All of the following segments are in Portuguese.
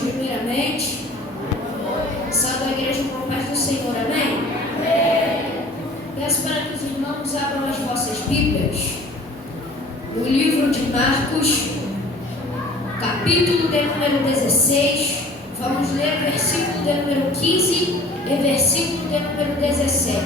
primeiramente. Salve a igreja com a paz do Senhor, amém? Peço para que os irmãos abram as vossas Bíblias no livro de Marcos, capítulo de número 16. Vamos ler versículo de número 15 e versículo de número 17.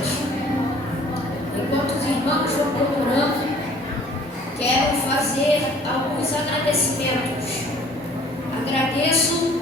Enquanto os irmãos vão procurando, quero fazer alguns agradecimentos. Agradeço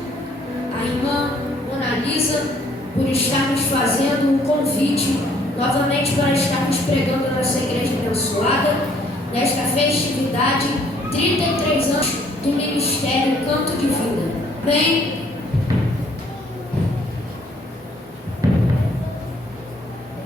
a irmã Mona Lisa por estar nos fazendo um convite novamente para estarmos pregando na nossa igreja abençoada nesta festividade, 33 anos do Ministério Canto de Vida. Amém?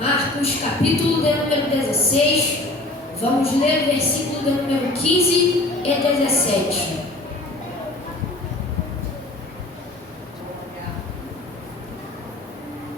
Marcos, capítulo de número 16, vamos ler o versículo de número 15 e 17.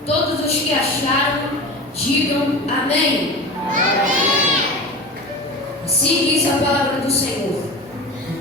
Todos os que acharam, digam amém. Amém. Assim diz a palavra do Senhor.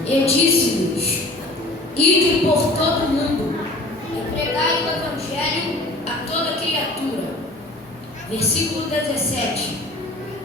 E disse-lhes: ide por todo o mundo e pregai o evangelho a toda criatura. Versículo 17.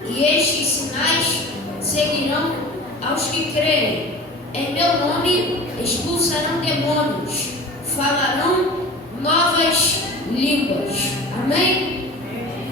E estes sinais seguirão aos que crerem. Em meu nome expulsarão demônios, falarão novas línguas. Amém?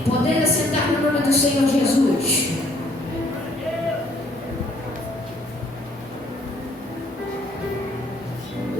Poder assentar no nome do Senhor Jesus.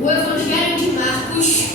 O Evangelho de Marcos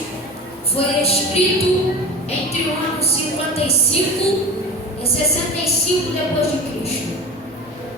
foi escrito entre o ano 55 e 65 depois de Cristo.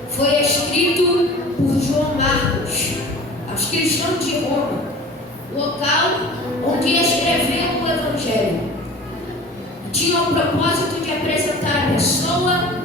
Foi escrito por João Marcos aos cristãos de Roma, local onde escreveu o Evangelho. Tinha o propósito de apresentar a pessoa,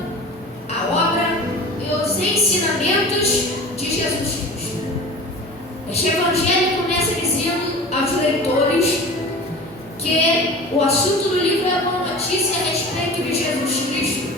a obra e os ensinamentos de Jesus Cristo. Este Evangelho começa dizendo aos leitores que o assunto do livro é a boa notícia a respeito de Jesus Cristo.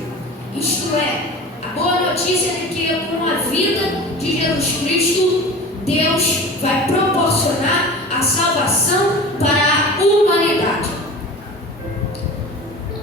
Isto é, a boa notícia de que com a vida de Jesus Cristo, Deus vai proporcionar a salvação para a humanidade.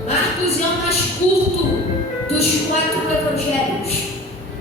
Marcos é o mais curto dos 4 evangelhos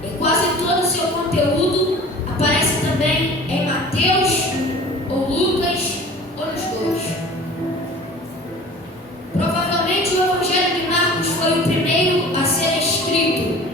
e quase todo o seu conteúdo aparece também em Mateus ou Lucas ou nos dois. Provavelmente o evangelho de Marcos foi o primeiro a ser escrito.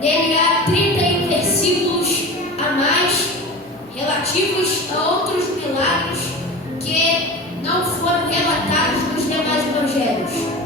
Nele há 31 versículos a mais relativos a outros milagres que não foram relatados nos demais evangelhos.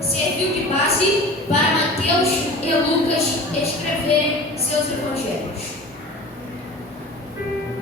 Serviu de base para Mateus e Lucas escreverem seus evangelhos.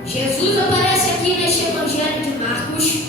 Jesus aparece aqui neste evangelho de Marcos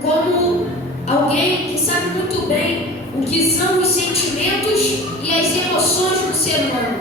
como alguém que sabe muito bem o que são os sentimentos e as emoções do ser humano,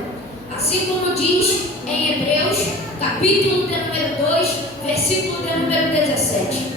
assim como diz em Hebreus, capítulo de número 2, versículo de número 17.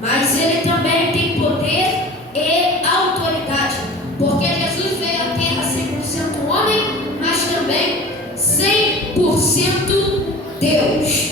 Mas ele também tem poder e autoridade, porque Jesus veio à terra 100% homem, mas também 100% Deus.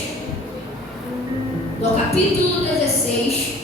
No capítulo 16,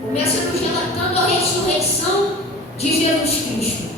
começa nos relatando a ressurreição de Jesus Cristo,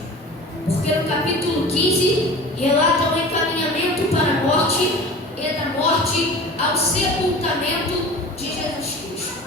porque no capítulo 15 relata o encaminhamento para a morte e da morte ao sepultamento de Jesus Cristo.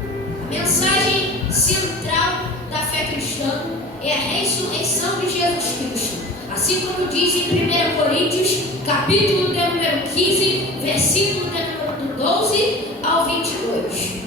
A mensagem central da fé cristã é a ressurreição de Jesus Cristo, assim como diz em 1 Coríntios, capítulo de número 15, versículo de número 12 ao 22.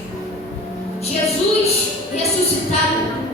Jesus ressuscitado,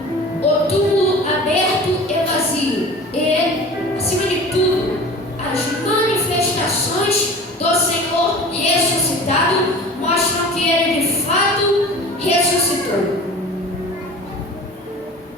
o túmulo aberto e vazio, e, acima de tudo, as manifestações do Senhor ressuscitado mostram que ele de fato ressuscitou.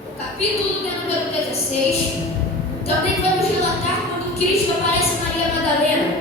No capítulo de número 16, também vamos relatar quando Cristo aparece a Maria Madalena,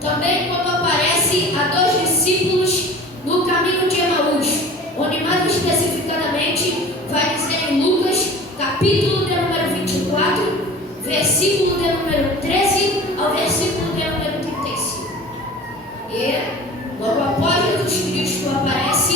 também quando aparece a 2 discípulos no caminho de Emaús, onde mais especificadamente vai dizer em Lucas, capítulo de número 24, versículo de número 13 ao versículo de número 35. E logo após Jesus Cristo aparece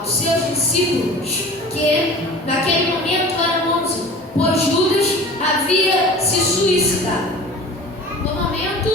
aos seus discípulos, que naquele momento eram 11, pois Judas havia se suicidado. No momento,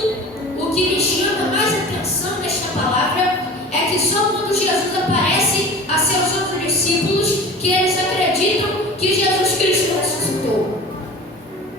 o que me chama mais atenção nesta palavra é que só quando Jesus aparece a seus outros discípulos que eles acreditam que Jesus Cristo ressuscitou.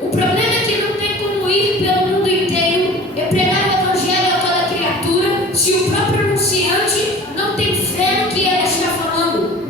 O problema é que não tem como ir pelo mundo inteiro e pregar o evangelho a toda criatura se o próprio anunciante não tem fé no que ele está falando.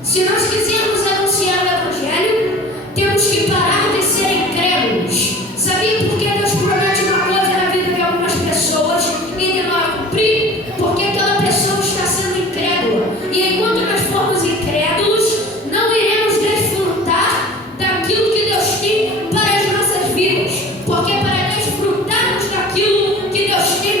Se nós quisermos anunciar o evangelho, temos que parar de ser incrédulos. Sabia por que Deus promete uma coisa na vida de algumas pessoas e demora a cumprir? Porque aquela pessoa está sendo incrédula. E enquanto nós formos incrédulos, não iremos desfrutar daquilo que Deus tem para as nossas vidas. Porque para desfrutarmos daquilo que Deus tem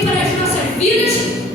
para as nossas vidas,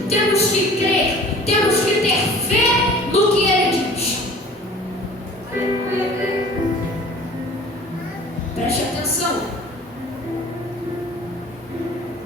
temos que crer, temos que ter fé no que Ele diz. Preste atenção.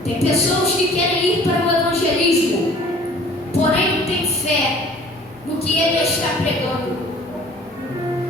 Tem pessoas que querem ir para o evangelismo, porém não têm fé no que ele está pregando.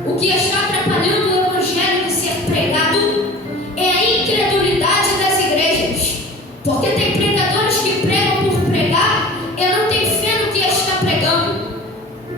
O que está atrapalhando o evangelho de ser pregado é a incredulidade das igrejas. Porque tem pregadores que pregam por pregar e não têm fé no que está pregando.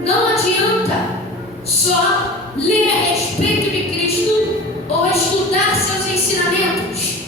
Não adianta só ler a respeito de Cristo ou estudar seus ensinamentos.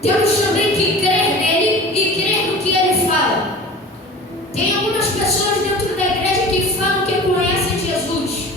Temos também que crer nele e crer no que ele fala. Tem algumas pessoas dentro da igreja que falam que conhecem Jesus,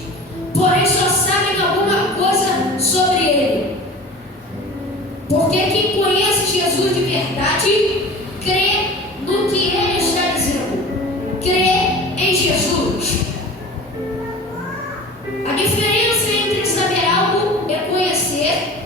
porém só sabem alguma coisa sobre ele. Porque quem conhece Jesus de verdade, crê no que ele está dizendo, crê em Jesus. A diferença entre saber algo e conhecer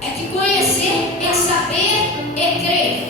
é que conhecer é saber e crer.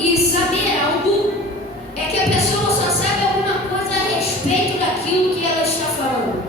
E saber algo é que a pessoa só sabe alguma coisa a respeito daquilo que ela está falando.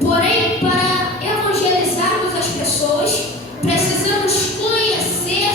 Porém, para evangelizarmos as pessoas, precisamos conhecer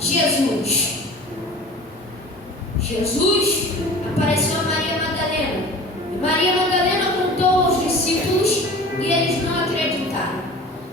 Jesus. Jesus apareceu a Maria Madalena. E Maria Madalena contou aos discípulos e eles não acreditaram.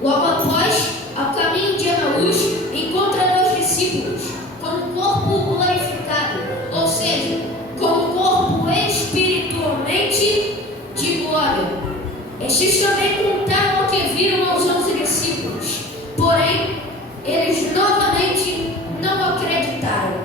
Logo após, ao caminho de Emaús, encontra dois discípulos com o corpo glorificado, ou seja, com o corpo espiritualmente de glória. Estes também contaram o que viram aos 11 discípulos, porém, eles novamente não acreditaram.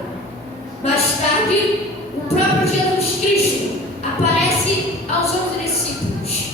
Mais tarde, o próprio Jesus Cristo aparece aos 11 discípulos.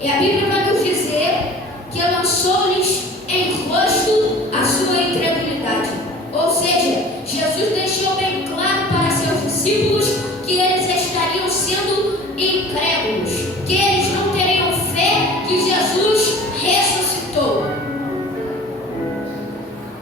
E a Bíblia vai nos dizer que lançou-lhes em rosto a sua incredulidade. Ou seja, Jesus deixou bem claro para seus discípulos que eles estariam sendo incrédulos, que eles não teriam fé que Jesus ressuscitou.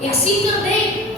E assim também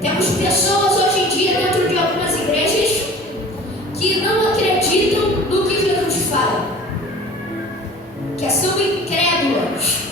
temos pessoas hoje em dia dentro de algumas igrejas que não acreditam no que Jesus fala, que são incrédulas.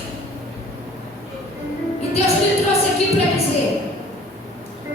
E Deus me trouxe aqui para dizer: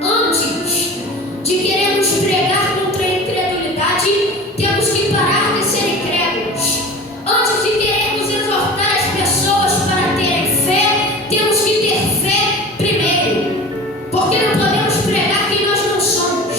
antes de querermos pregar contra a incredulidade, temos que parar de ser incrédulos. Antes de querermos exortar as pessoas para terem fé, temos que ter fé primeiro. Porque não podemos pregar quem nós não somos.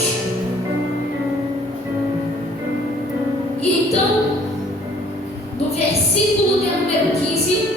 E então, no versículo de número 15,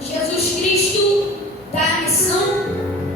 Jesus Cristo dá a missão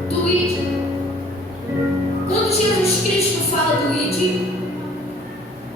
do ID. Quando Jesus Cristo fala do ID,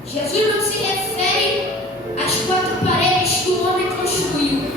Jesus não se refere às 4 paredes que o homem construiu,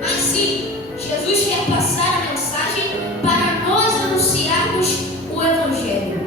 mas sim, Jesus quer passar a mensagem para nós anunciarmos o Evangelho,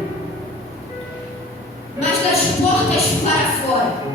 mas das portas para fora.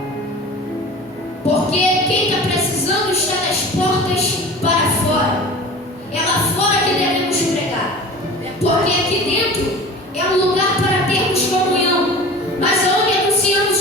Porque quem está precisando está das portas para fora. É lá fora que devemos pregar. Porque aqui dentro é um lugar para termos comunhão. Mas onde anunciamos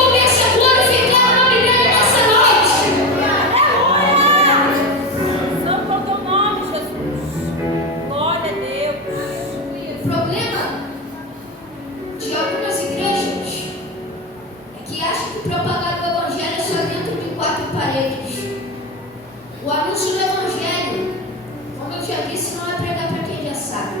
disse, não é pregar para quem já sabe,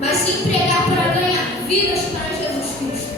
mas sim pregar para ganhar vidas para Jesus Cristo.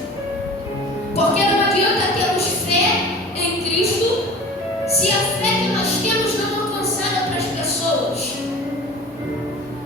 Porque não adianta termos fé em Cristo se a fé que nós temos não alcançar outras pessoas.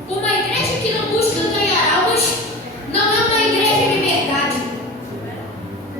Uma igreja que não busca ganhar almas não é uma igreja de verdade.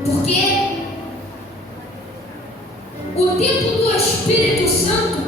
Porque o templo do Espírito Santo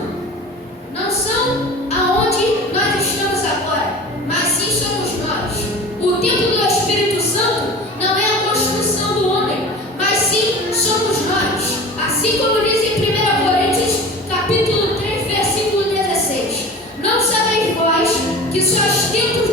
não são aonde nós estamos agora, mas sim somos nós. O templo do Espírito Santo não é a construção do homem, mas sim somos nós. Assim como diz em 1 Coríntios, capítulo 3, versículo 16. Não sabeis vós que sois templo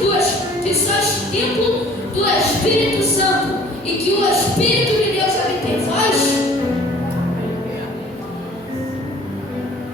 do Espírito Santo e que o Espírito de Deus habita em vós?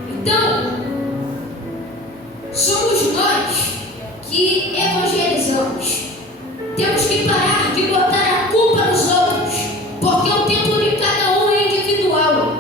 Então, somos nós que evangelizamos. Temos que parar de botar a culpa nos outros, porque o templo de cada um é individual.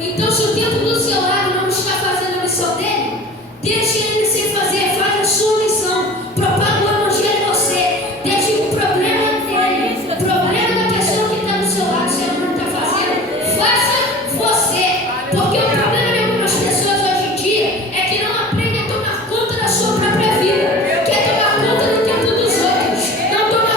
Então, se o templo do seu lado não está fazendo a missão dele, deixe ele se fazer, faz a sua missão, propaga o evangelho em você. Deixe o problema dele, o problema da pessoa que está do seu lado, se ela não está fazendo, faça você. Porque o problema de algumas pessoas hoje em dia é que não aprendem a tomar conta da sua própria vida, quer tomar conta do templo dos outros, não toma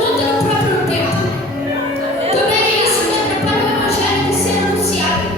conta do próprio templo. Também é isso que atrapalha o evangelho de ser anunciado.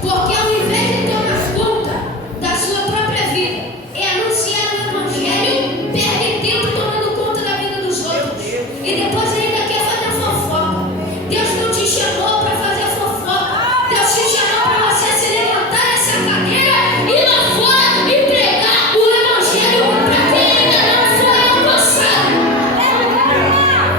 Porque ao invés de tomar conta da sua própria vida e anunciar o evangelho, perde tempo tomando conta da vida dos outros. E depois ainda quer fazer fofoca. Deus não te chamou para fazer fofoca. Deus te chamou para você se levantar nessa cadeira e ir lá fora e pregar o evangelho para quem ainda não foi alcançado.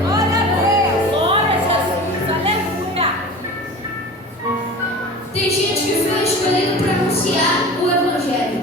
Glória a Deus. Glória a Jesus. Aleluia. Tem gente que foi escolhido para anunciar o evangelho.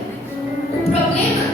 O problema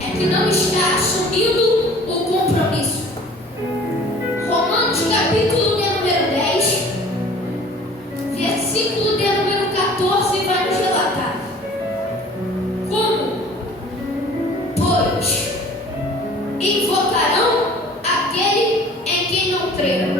é que não está assumindo o compromisso. Romanos capítulo de número 10, versículo de número 14 vai nos relatar. Como, pois, invocarão aquele em quem não creram?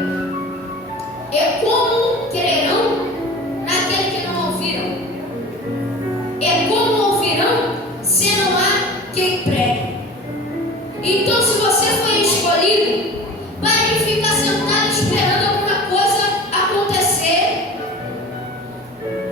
E como crerão naquele que não ouviram? E como ouvirão se não há quem pregue? Então, se você foi escolhido, pare de ficar sentado esperando alguma coisa acontecer.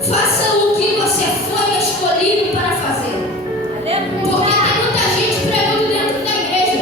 Faça o que você foi escolhido para fazer. Porque tem muita gente pregando dentro da igreja.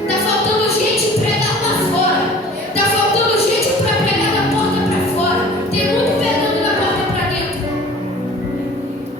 Está faltando gente pregar lá fora. Está faltando gente para pregar da porta para fora. Tem muito pregando da porta para dentro.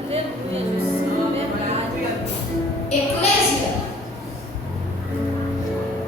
Aleluia, Jesus. Verdade. Eclésia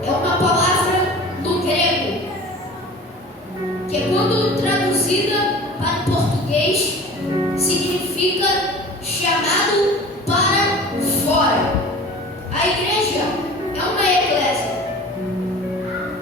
é uma palavra do grego que, quando traduzida para o português, significa chamado para fora. A igreja é uma eclésia.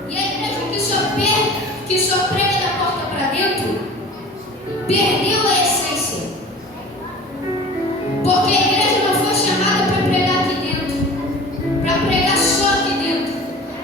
E a igreja que só prega da porta para dentro perdeu a essência. Porque a igreja não foi chamada para pregar aqui dentro, para pregar só aqui dentro.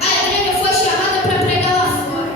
A igreja foi chamada para pregar lá fora.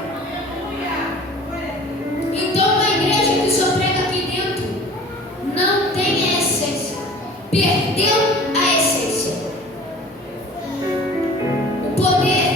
Então, uma igreja que só prega aqui dentro não tem a essência, perdeu a essência. O poder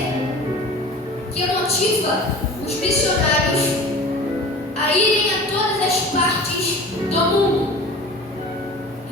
que motiva os missionários a irem a todas as partes do mundo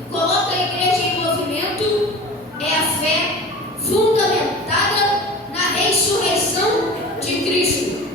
e coloca a igreja em movimento é a fé fundamentada na ressurreição de Cristo.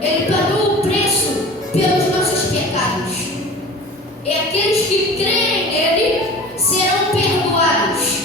Ele pagou o preço pelos nossos pecados. E aqueles que creem nele serão perdoados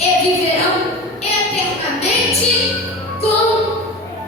e viverão eternamente com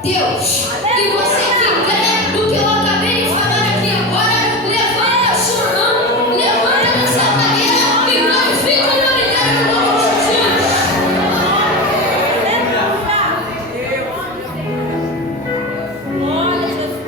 Deus. E você que crê no que eu acabei de falar aqui agora, levanta a sua mão, levanta da sua cadeira e glorifica o nome dele no nome de Jesus. Glória a Jesus.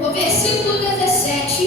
O versículo 17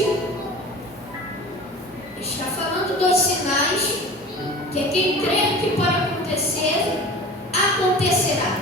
está falando dos sinais que quem crê acontecerá.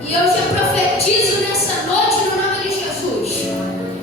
E eu já profetizo nessa noite no nome de Jesus.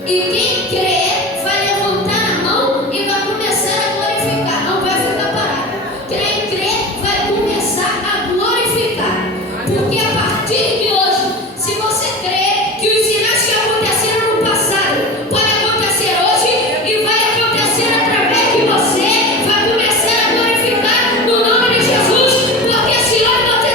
E quem crê vai levantar a mão e vai começar a glorificar. Não vai ficar parado. Quem crê vai começar a glorificar. Porque a partir de hoje, se você crê que os sinais que aconteceram no passado podem acontecer hoje e vai acontecer através de você, vai começar a glorificar no nome de Jesus. Porque se hoje você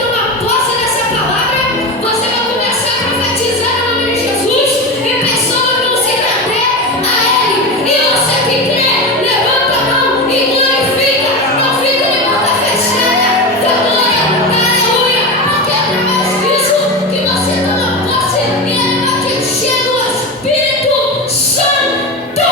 toma posse dessa palavra, você vai começar a profetizar no nome de Jesus e pessoas vão se render a Ele. E você que crê, levanta a mão e glorifica. Não fica de boca fechada. Dá glória, aleluia. Porque é através disso que você toma posse e Ele vai te encher do Espírito Santo.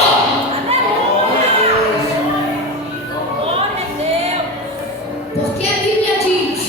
Glória a Deus. Porque a Bíblia diz: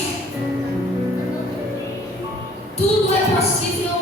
tudo é possível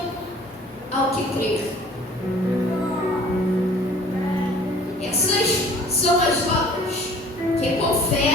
ao que crer. Essas são as obras que com fé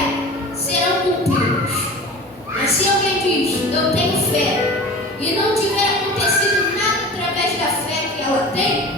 serão cumpridas. Mas se alguém diz: eu tenho fé, e não tiver acontecido nada através da fé que ela tem,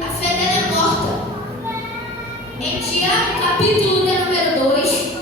a fé dela é morta. Em Tiago, capítulo de número 2,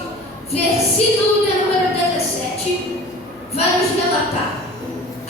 versículo de número 17, vai nos relatar: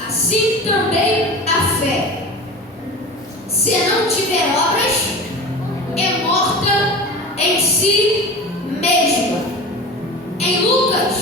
assim também a fé, se não tiver obras, é morta em si mesma. Em Lucas,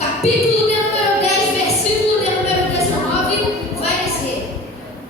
capítulo de número 10, versículo de número 19, vai dizer: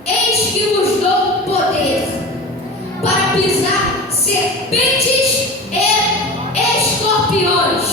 eis que vos dou poder para pisar serpentes e escorpiões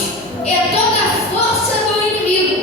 e toda a força do inimigo,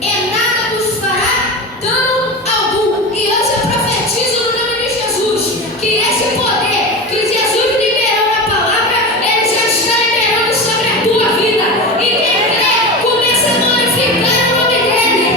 e nada vos fará dano algum. E hoje eu profetizo no nome de Jesus que esse poder que Jesus liberou na palavra, Ele já está liberando sobre a tua vida. E quem crê, começa a glorificar o nome dEle.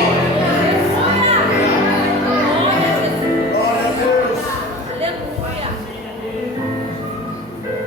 Aleluia.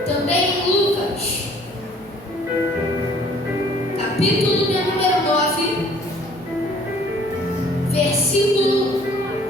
Também em Lucas, capítulo de número 9, versículo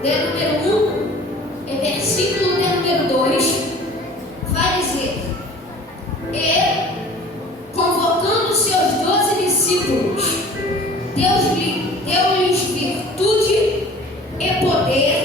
de número 1 e versículo de número 2, vai dizer: e convocando seus 12 discípulos, deu-lhes virtude e poder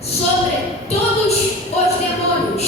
sobre todos os demônios,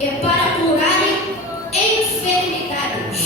e para curarem enfermidades.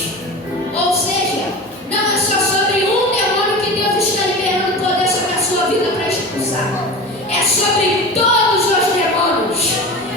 Ou seja, não é só sobre um demônio que Deus está liberando poder sobre a sua vida para expulsar. É sobre todos os demônios.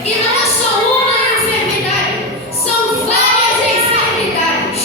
E não é só uma enfermidade, são várias enfermidades.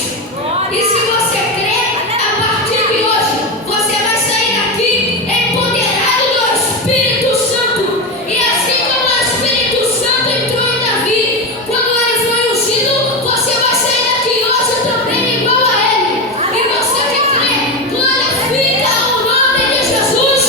E se você crê, a partir de hoje, você vai sair daqui empoderado do Espírito Santo. E assim como o Espírito Santo entrou em Davi, quando ele foi ungido, você vai sair daqui hoje também igual a ele. E você que crê, glorifica o nome de Jesus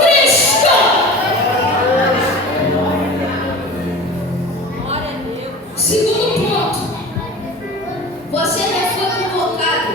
Cristo. Glória a Deus. Segundo ponto, você já foi convocado.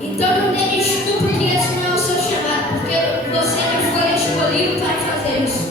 Então não dê desculpa que esse não é o seu chamado, porque você já foi escolhido para fazer isso.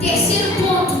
Terceiro ponto,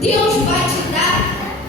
Deus vai te dar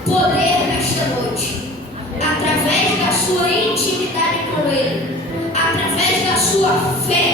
poder nesta noite, através da sua intimidade com Ele, através da sua fé,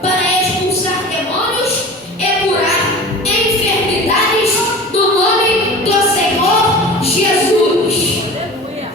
para expulsar demônios e curar enfermidades no nome do Senhor Jesus. Aleluia.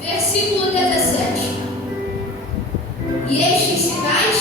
Versículo 17: e estes sinais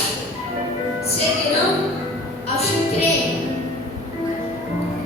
seguirão aos que creem.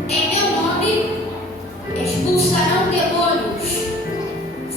Em meu nome expulsarão demônios,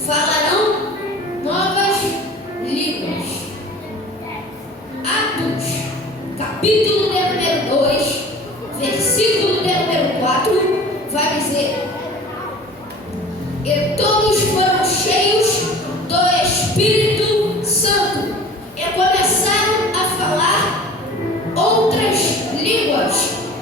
falarão novas línguas. Atos, capítulo de número 2, versículo de número 4, vai dizer: e todos foram cheios do Espírito Santo e começaram a falar outras línguas,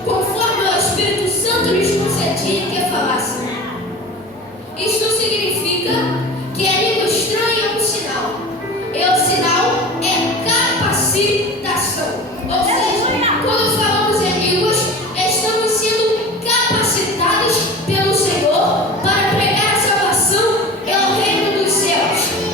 conforme o Espírito Santo lhes concedia que falassem. Isto significa que a língua estranha é um sinal. E o sinal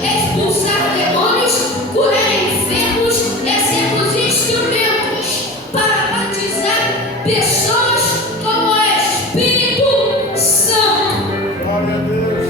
expulsar demônios, curar enfermos, é sermos instrumentos para batizar pessoas com o Espírito Santo. Glória a Deus.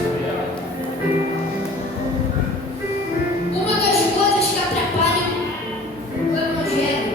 Uma das coisas que atrapalham o Evangelho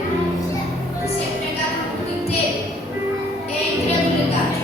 de ser pregado no mundo inteiro é a incredulidade.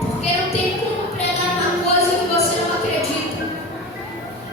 Porque não tem como pregar uma coisa que você não acredita.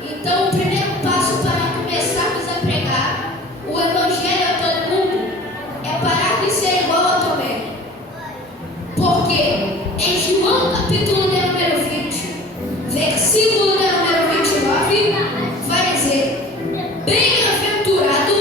Então, o primeiro passo para começarmos a pregar o Evangelho a todo mundo é parar de ser igual a Tomé. Porque em João capítulo de número 20, versículo de número 29, vai dizer: bem-aventurado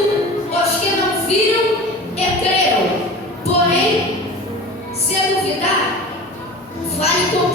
os que não viram e creram. Porém, se duvidar, fale com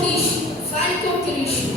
Cristo.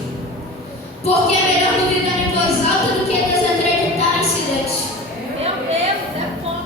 Porque é melhor duvidar em voz alta do que desacreditar em silêncio. Meu Deus, é bom.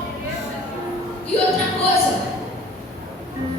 E outra coisa,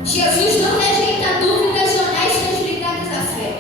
Jesus não rejeita dúvidas honestas ligadas à fé.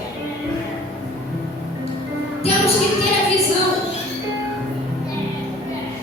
Temos que ter a visão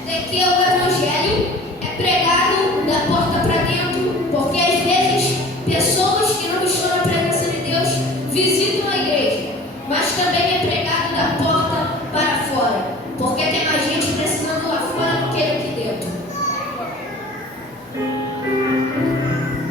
de que o Evangelho é pregado da porta para dentro, porque às vezes pessoas que não estão na presença de Deus visitam a igreja, mas também é pregado da porta para fora, porque tem mais gente precisando lá fora do que aqui dentro.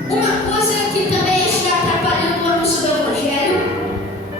Uma coisa que também está atrapalhando o anúncio do Evangelho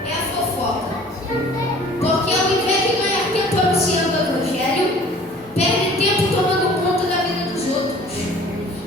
é a fofoca. Porque ao invés de ganhar tempo anunciando o Evangelho, perde tempo tomando conta da vida dos outros.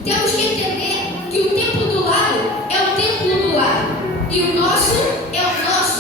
Temos que entender que o tempo do lado é o templo do lado e o nosso é o nosso.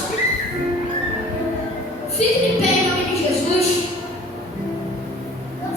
Fique de pé em nome de Jesus.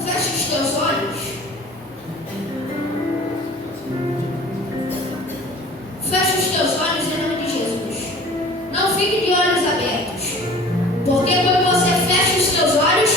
Feche os teus olhos. Feche os teus olhos em nome de Jesus. Não fique de olhos abertos. Porque quando você fecha os teus olhos,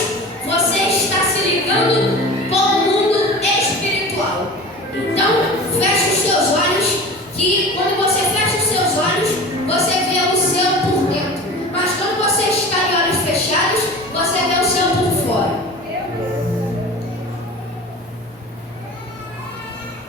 você está se ligando com o mundo espiritual. Então, feche os teus olhos, que quando você fecha os seus olhos, você vê o céu por dentro. Mas quando você está de olhos fechados, você vê o céu por fora.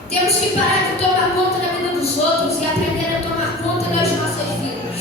Temos que parar de tomar conta da vida dos outros e aprender a tomar conta das nossas vidas.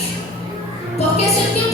Porque se eu tenho